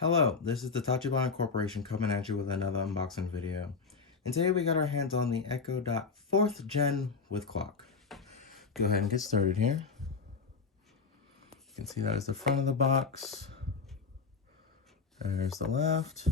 Hello, this is the Tachibana Corporation coming at you with another unboxing video. And today we got our hands on the Echo Dot 4th Gen with clock. Go ahead and get started here. You can see that is the front of the box. There's the left,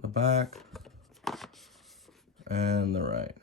the back, and the right.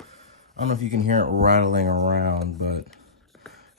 I don't know if you can hear it rattling around, but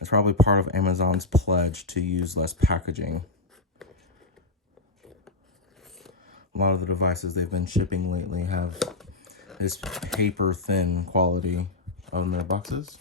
it's probably part of Amazon's pledge to use less packaging. A lot of the devices they've been shipping lately have this paper thin quality on their boxes.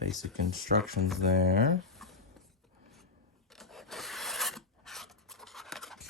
Basic instructions there.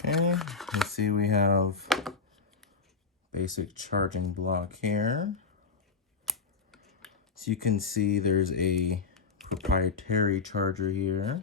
Okay, you see we have basic charging block here. So you can see there's a proprietary charger here.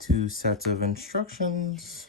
Two sets of instructions.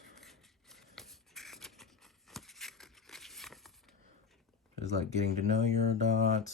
There's like getting to know your dot,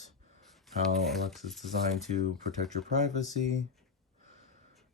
how Alexa's designed to protect your privacy,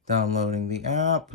downloading the app,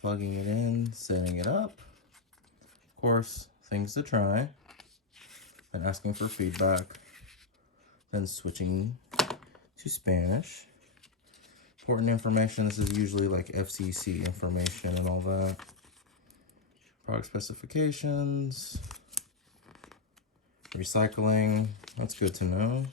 plugging it in, setting it up. Of course, things to try, then asking for feedback, then switching to Spanish. Important information, this is usually like FCC information and all that. Product specifications, recycling, that's good to know.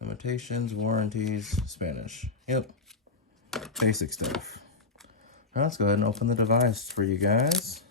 Limitations, warranties, Spanish. Yep, basic stuff. Now let's go ahead and open the device for you guys.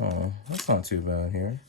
Oh, that's not too bad here.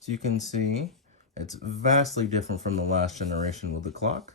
So you can see it's vastly different from the last generation with the clock.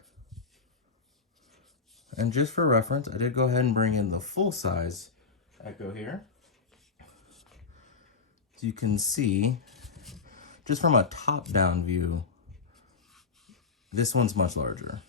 And just for reference, I did go ahead and bring in the full size Echo here. So you can see, just from a top-down view, this one's much larger.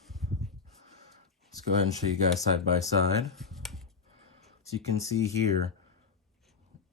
Let's go ahead and show you guys side by side. So you can see here,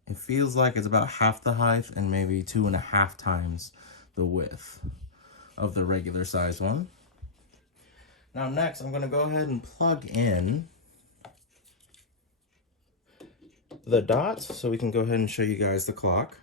it feels like it's about half the height and maybe 2.5 times the width of the regular size one. Now next, I'm gonna go ahead and plug in the dots so we can go ahead and show you guys the clock.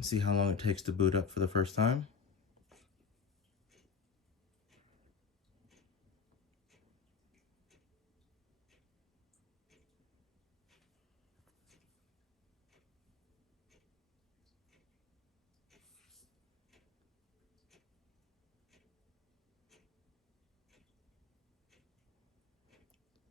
See how long it takes to boot up for the first time.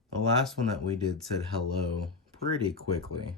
The last one that we did said hello pretty quickly.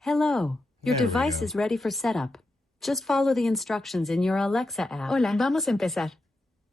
Hello, your There we device go. is ready for setup. Just follow the instructions in your Alexa app. Hola, vamos a empezar.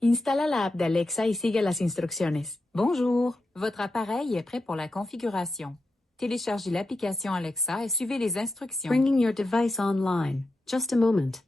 Instala la app de Alexa y sigue las instrucciones. Bonjour, votre appareil est prêt pour la configuration. Téléchargez l'application Alexa et suivez les instructions. Bringing your device online. Just a moment.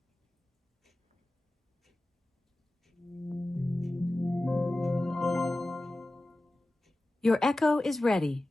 Your Echo is ready.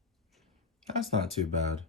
That's not too bad.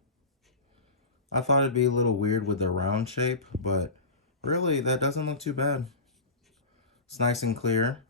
I thought it'd be a little weird with the round shape, but really that doesn't look too bad. It's nice and clear.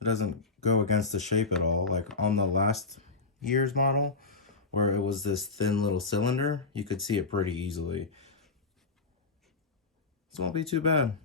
It doesn't go against the shape at all. Like on the last year's model, where it was this thin little cylinder, you could see it pretty easily. This won't be too bad.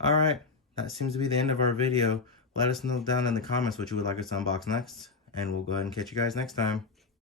All right, that seems to be the end of our video. Let us know down in the comments what you would like us to unbox next, and we'll go ahead and catch you guys next time.